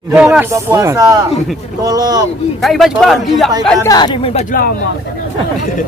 Bongas Buka puasa. Tolong. kayak baju baru Tolong dia jumpai kan kami. tadi main baju lama.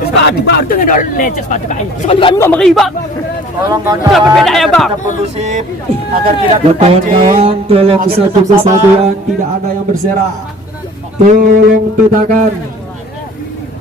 Sepatu baru dengan lecet sepatu kain. Sepatu kami nggak meriba. Tolong Apa kawan-kawan bedanya, agar Bang? tetap kondusif agar tidak Ya, terpancing. kawan-kawan, tolong agar satu tetap persatu sabar. yang tidak ada yang berserak. Tolong petakan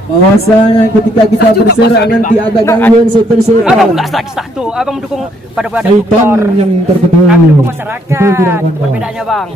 bahwasanya ketika kita Saya juga berserak puasa, nanti Bang. ada Nggak, gangguan Abang setan-setan. nggak lagi satu. Abang mendukung pada Syaitan yang terbetul. kami dukung masyarakat. Betul tidak, kawan-kawan? Perbedaannya bang.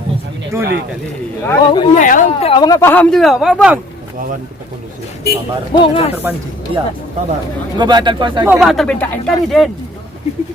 Oh iya ya, abang nggak paham juga, bang. Kawan kita kondusif. Sabar. Bongas. Terpancing. Iya, sabar. Nggak batal puasa. Nggak batal BKN tadi Den.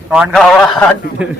Kawan-kawan.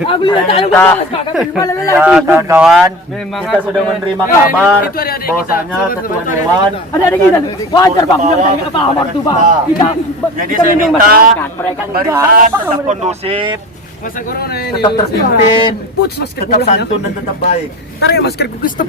Aku lihat tak ada Kita- bongas, Pak. Kami malah Ya, lagi. kawan-kawan, Memang kita aku sudah deh. menerima kabar bahwasanya ketua dewan Ada kita wajar bang, bilang tadi nggak paham waktu bang. Kita jadi kita saya lindungi minta masyarakat, mereka enggak. barisan Apa tetap mereka? kondusif, Masa corona ini. tetap terpimpin, Putus masker tetap santun dan tetap baik. Tarik masker gue stop.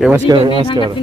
Ya, masker.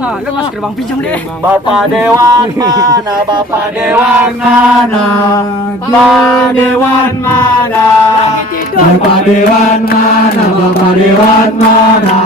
Ah, lu masker bang pinjam deh. Bapak Dewan mana? Bapak Dewan mana? Bapak Dewan mana? Lagi tidur. Bapak Dewan mana? Bapak Dewan mana?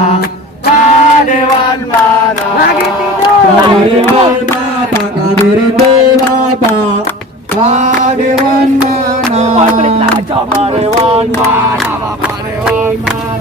Bapak Dewan mana? Lagi tidur. Bapak Dewan mana? Kami rindu Bapak. Bapak Dewan mana? Oh, kulit tajam. Bapak Dewan mana? Bapak Dewan